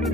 Hi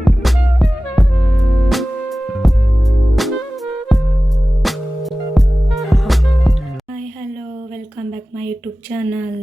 hello, welcome back my YouTube channel.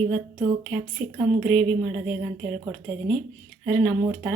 ಇವತ್ತು capsicum gravy ಮಾಡೋದು ಹೇಗೆ ಅಂತ ಹೇಳ್ಕೊಡ್ತಾ ಇದ್ದೀನಿ. ಆದರೆ ನಮ್ಮೂರ ಥರ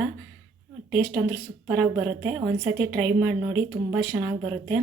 ಟೇಸ್ಟ್ ಅಂದ್ರೆ ಸೂಪರಾಗಿ ಬರುತ್ತೆ. ಒಂದು ಸತಿ ಟ್ರೈ ಮಾಡಿ ನೋಡಿ, ತುಂಬ ಚೆನ್ನಾಗಿ ಬರುತ್ತೆ.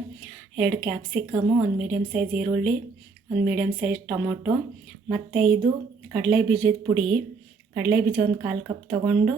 2 ಕ್ಯಾಪ್ಸಿಕಮು, 1 ಮೀಡಿಯಮ್ ಸೈಜ್ ಈರುಳ್ಳಿ, 1 ಮೀಡಿಯಮ್ ಸೈಜ್ ಟೊಮೊಟೊ, ಮತ್ತು ಇದು ಕಡಲೆ ಬೀಜದ ಪುಡಿ. ಕಡಲೆ ಬೀಜ ಒಂದು 1/4 ಕಪ್ ತೊಗೊಂಡು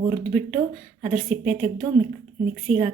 ಹುರಿದ್ಬಿಟ್ಟು ಅದ್ರ ಸಿಪ್ಪೆ ತೆಗೆದು ಮಿಕ್ಸಿಗೆ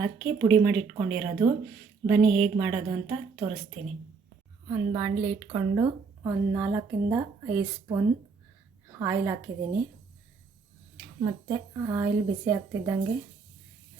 ಹಾಕಿ ಪುಡಿ ಮಾಡಿ ಇಟ್ಕೊಂಡಿರೋದು. ಬನ್ನಿ ಹೇಗೆ ಮಾಡೋದು ಅಂತ ತೋರಿಸ್ತೀನಿ. ಒಂದು ಬಾಣಲೆ ಇಟ್ಕೊಂಡು ಒಂದು 4 ಇಂದ 5 ಸ್ಪೂನ್ ಆಯಿಲ್ ಹಾಕಿದ್ದೀನಿ. ಮತ್ತು ಆಯಿಲ್ ಬಿಸಿ ಆಗ್ತಿದ್ದಂಗೆ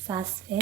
ಸಾಸಿವೆ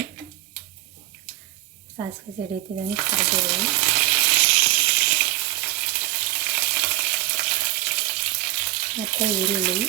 ಸಿಡಿತಿದ್ದಂಗೆ ಕರಿಬೇವು, ಮತ್ತು ಈರುಳ್ಳಿ,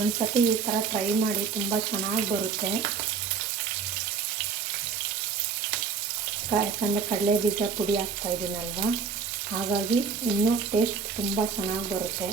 ಒಂದು ಸತಿ ಈ ಥರ ಟ್ರೈ ಮಾಡಿ, ತುಂಬ ಚೆನ್ನಾಗಿ ಬರುತ್ತೆ. ಯಾಕಂದರೆ ಕಡಲೆ ಬೀಜ ಪುಡಿ ಹಾಕ್ತಾಯಿದ್ದೀನಲ್ವ, ಹಾಗಾಗಿ ಇನ್ನೂ ಟೇಸ್ಟ್ ತುಂಬ ಚೆನ್ನಾಗಿ ಬರುತ್ತೆ.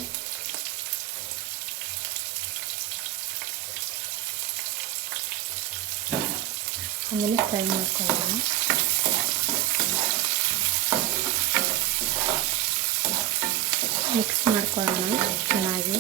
ಆಮೇಲೆ ಫ್ರೈ ಮಾಡ್ಕೊಳ್ಳೋಣ. ಮಿಕ್ಸ್ ಮಾಡ್ಕೊಳ್ಳೋಣ ಚೆನ್ನಾಗಿ.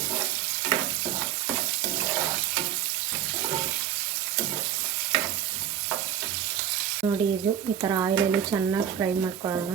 ನೋಡಿ, ಇದು ಈ ಥರ ಆಯಿಲಲ್ಲಿ ಚೆನ್ನಾಗಿ ಫ್ರೈ ಮಾಡ್ಕೊಳ್ಳೋಣ.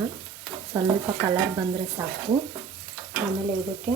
ಸ್ವಲ್ಪ ಕಲರ್ ಬಂದರೆ ಸಾಕು. ಆಮೇಲೆ ಇದಕ್ಕೆ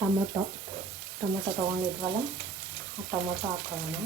ಟೊಮೊಟೊ ತೊಗೊಂಡಿದ್ವಲ್ಲ, ಆ ಟೊಮೊಟೊ ಹಾಕೊಳ್ಳೋಣ.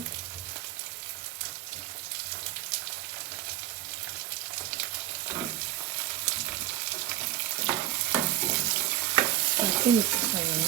ಮತ್ತು ಮಿಕ್ಸ್ ಮಾಡೋಣ.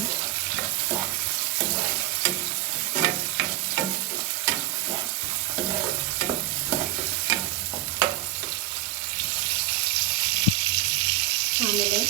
ಆಮೇಲೆ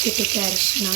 ಚಿಟಿಕೆ ಅರಿಶಿನ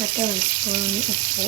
ಮತ್ತು 1 ಸ್ಪೂನ್ ಉಪ್ಪು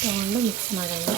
ತಗೊಂಡು ಮಿಕ್ಸ್ ಮಾಡೋಣ.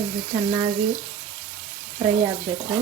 ಅದು ಚೆನ್ನಾಗಿ ಫ್ರೈ ಆಗಬೇಕು.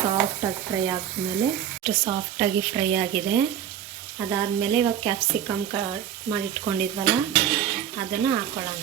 ಸಾಫ್ಟಾಗಿ ಫ್ರೈ ಆದಮೇಲೆ, ಅಷ್ಟು ಸಾಫ್ಟಾಗಿ ಫ್ರೈ ಆಗಿದೆ. ಅದಾದಮೇಲೆ ಇವಾಗ ಕ್ಯಾಪ್ಸಿಕಮ್ ಮಾಡಿಟ್ಕೊಂಡಿದ್ವಲ್ಲ, ಅದನ್ನು ಹಾಕ್ಕೊಳ್ಳೋಣ.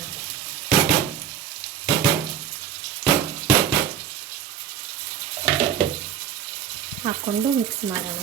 ಹಾಕ್ಕೊಂಡು ಮಿಕ್ಸ್ ಮಾಡೋಣ.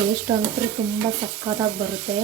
ಟೇಸ್ಟ್ ಅಂತೂ ತುಂಬ ಸಕ್ಕತ್ತಾಗಿ ಬರುತ್ತೆ.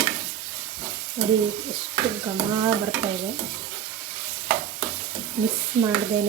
ನೋಡಿ ಎಷ್ಟು ಘಮ ಬರ್ತಾಯಿದೆ. ಮಿಸ್ ಮಾಡ್ದೇ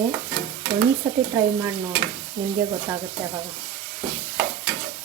ಒಂದು ಸತಿ ಟ್ರೈ ಮಾಡಿ ನೋಡಿ, ನಿಮಗೆ ಗೊತ್ತಾಗುತ್ತೆ ಅವಾಗ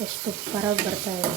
ಎಷ್ಟು ಸೂಪರಾಗಿ ಬರ್ತಾಯಿದೆ.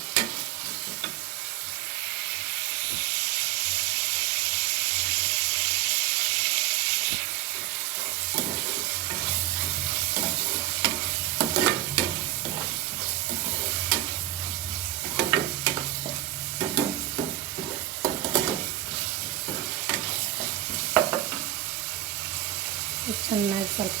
ಚೆನ್ನಾಗಿ ಸ್ವಲ್ಪ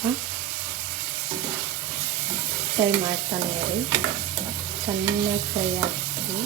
ಫ್ರೈ ಮಾಡ್ತಾನೆ ಇರಿ. ಚೆನ್ನಾಗಿ ಫ್ರೈ ಆಗ್ತೀವಿ.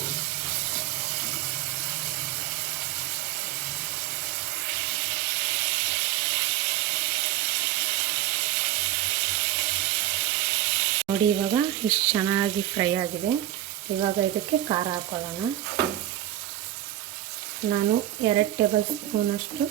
ನೋಡಿ, ಇವಾಗ ಇಷ್ಟು ಚೆನ್ನಾಗಿ ಫ್ರೈ ಆಗಿದೆ. ಇವಾಗ ಇದಕ್ಕೆ ಖಾರ ಹಾಕ್ಕೊಳ್ಳೋಣ. ನಾನು 2 ಟೇಬಲ್ ಸ್ಪೂನಷ್ಟು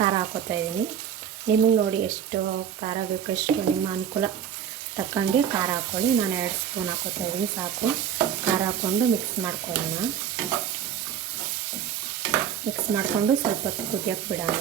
ಖಾರ ಹಾಕೋತಾ ಇದ್ದೀನಿ. ನಿಮಗೆ ನೋಡಿ ಎಷ್ಟು ಖಾರ ಬೇಕು, ಎಷ್ಟು ನಿಮ್ಮ ಅನುಕೂಲ ತಕ್ಕಂಗೆ ಖಾರ ಹಾಕ್ಕೊಳ್ಳಿ. ನಾನು 2 ಸ್ಪೂನ್ ಹಾಕೋತಾ ಇದ್ದೀನಿ, ಸಾಕು. ಖಾರ ಹಾಕ್ಕೊಂಡು ಮಿಕ್ಸ್ ಮಾಡ್ಕೊಳ್ಳೋಣ. ಮಿಕ್ಸ್ ಮಾಡಿಕೊಂಡು ಸ್ವಲ್ಪ ಕುದಿಯೋಕ್ಕೆ ಬಿಡೋಣ.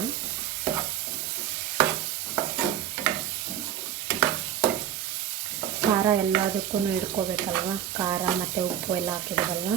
ಖಾರ ಎಲ್ಲದಕ್ಕೂ ಹಿಡ್ಕೋಬೇಕಲ್ವ, ಖಾರ ಮತ್ತು ಉಪ್ಪು ಎಲ್ಲ ಹಾಕಿರೋದಲ್ವ,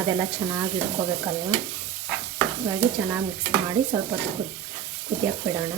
ಅದೆಲ್ಲ ಚೆನ್ನಾಗಿ ಇಟ್ಕೋಬೇಕಲ್ವ. ಹಾಗಾಗಿ ಚೆನ್ನಾಗಿ ಮಿಕ್ಸ್ ಮಾಡಿ ಸ್ವಲ್ಪ ಹೊತ್ತು ಕುದಿಯಕ್ಕೆ ಬಿಡೋಣ.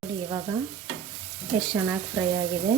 ನೋಡಿ ಇವಾಗ ಎಷ್ಟು ಚೆನ್ನಾಗಿ ಫ್ರೈ ಆಗಿದೆ.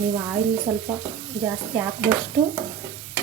ನೀವು ಆಯಿಲ್ ಸ್ವಲ್ಪ ಜಾಸ್ತಿ ಹಾಕಿದಷ್ಟು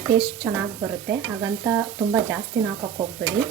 ಟೇಸ್ಟ್ ಚೆನ್ನಾಗಿ ಬರುತ್ತೆ. ಹಾಗಂತ ತುಂಬ ಜಾಸ್ತಿನ ಹಾಕೋಕ್ಕೆ ಹೋಗಬೇಡಿ,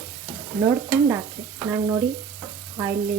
ನೋಡ್ಕೊಂಡು ಹಾಕಿ. ನಾನು ನೋಡಿ ಆಯಿಲ್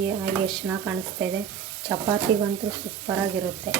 ಎಷ್ಟು ಚೆನ್ನಾಗಿ ಕಾಣಿಸ್ತಾ ಇದೆ. ಚಪಾತಿಗಂತೂ ಸೂಪರಾಗಿರುತ್ತೆ.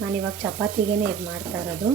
ನಾನಿವಾಗ ಚಪಾತಿಗೇ ಇದು ಮಾಡ್ತಾ ಇರೋದು.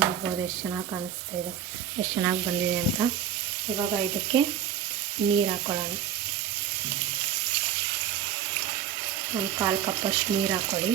ನೋಡ್ಬೋದು ಎಷ್ಟು ಚೆನ್ನಾಗಿ ಕಾಣಿಸ್ತಾ ಇದೆ, ಎಷ್ಟು ಚೆನ್ನಾಗಿ ಬಂದಿದೆ ಅಂತ. ಇವಾಗ ಇದಕ್ಕೆ ನೀರು ಹಾಕ್ಕೊಳ್ಳೋಣ. ಒಂದು 1/4 ಕಪ್ಪಷ್ಟು ನೀರು ಹಾಕ್ಕೊಳ್ಳಿ.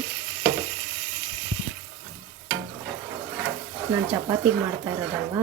ನಾನು ಚಪಾತಿಗೆ ಮಾಡ್ತಾ ಇರೋದಲ್ವ,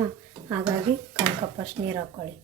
ಹಾಗಾಗಿ 1/4 ಕಪ್ಪಷ್ಟು ನೀರು ಹಾಕ್ಕೊಳ್ಳಿ.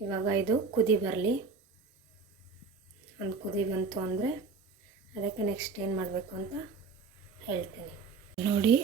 ಇವಾಗ ಇದು ಕುದಿ ಬರಲಿ. ಒಂದು ಕುದಿ ಬಂತು ಅಂದರೆ ಅದಕ್ಕೆ ನೆಕ್ಸ್ಟ್ ಏನು ಮಾಡಬೇಕು ಅಂತ ಹೇಳ್ತೀನಿ. ನೋಡಿ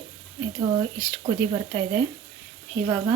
ಇದು ಇಷ್ಟು ಕುದಿ ಬರ್ತಾಯಿದೆ. ಇವಾಗ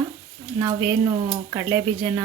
ನಾವೇನು ಕಡಲೆ ಬೀಜನ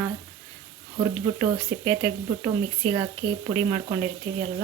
ಹುರಿದ್ಬಿಟ್ಟು ಸಿಪ್ಪೆ ತೆಗೆದ್ಬಿಟ್ಟು ಮಿಕ್ಸಿಗೆ ಹಾಕಿ ಪುಡಿ ಮಾಡ್ಕೊಂಡಿರ್ತೀವಿ ಅಲ್ವ,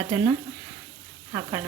ಅದನ್ನು ಹಾಕೋಣ.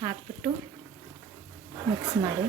ಹಾಕ್ಬಿಟ್ಟು ಮಿಕ್ಸ್ ಮಾಡಿ.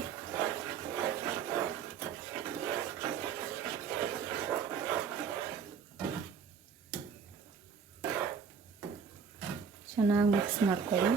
ಚೆನ್ನಾಗಿ ಮಿಕ್ಸ್ ಮಾಡ್ಕೊಳ್ಳಿ.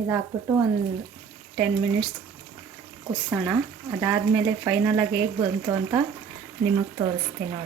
ಇದಾಕ್ಬಿಟ್ಟು ಒಂದು 10 ಮಿನಿಟ್ಸ್ ಕುದಿಸೋಣ. ಅದಾದಮೇಲೆ ಫೈನಲಾಗಿ ಹೇಗೆ ಬಂತು ಅಂತ ನಿಮಗೆ ತೋರಿಸ್ತೀನಿ.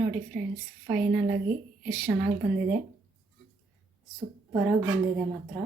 ನೋಡಿ ಫ್ರೆಂಡ್ಸ್, ಫೈನಲಾಗಿ ಎಷ್ಟು ಚೆನ್ನಾಗಿ ಬಂದಿದೆ. ಸೂಪರಾಗಿ ಬಂದಿದೆ ಮಾತ್ರ.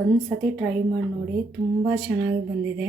ಒಂದು ಸತಿ ಟ್ರೈ ಮಾಡಿ ನೋಡಿ, ತುಂಬ ಚೆನ್ನಾಗಿ ಬಂದಿದೆ.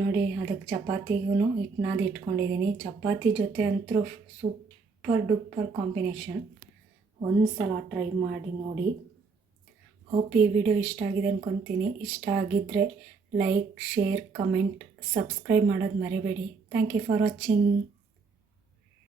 ನೋಡಿ ಅದಕ್ಕೆ ಚಪಾತಿಗೂ ಹಿಟ್ಟನಾದಿ ಇಟ್ಕೊಂಡಿದ್ದೀನಿ. ಚಪಾತಿ ಜೊತೆ ಅಂತೂ ಸೂಪರ್ ಡೂಪರ್ ಕಾಂಬಿನೇಷನ್. ಒಂದು ಸಲ ಟ್ರೈ ಮಾಡಿ ನೋಡಿ. ಹೋಪ್ ಈ ವಿಡಿಯೋ ಇಷ್ಟ ಆಗಿದೆ ಅಂದ್ಕೊತೀನಿ. ಇಷ್ಟ ಆಗಿದ್ದರೆ ಲೈಕ್, ಶೇರ್, ಕಮೆಂಟ್, ಸಬ್ಸ್ಕ್ರೈಬ್ ಮಾಡೋದು ಮರಿಬೇಡಿ. Thank you for watching.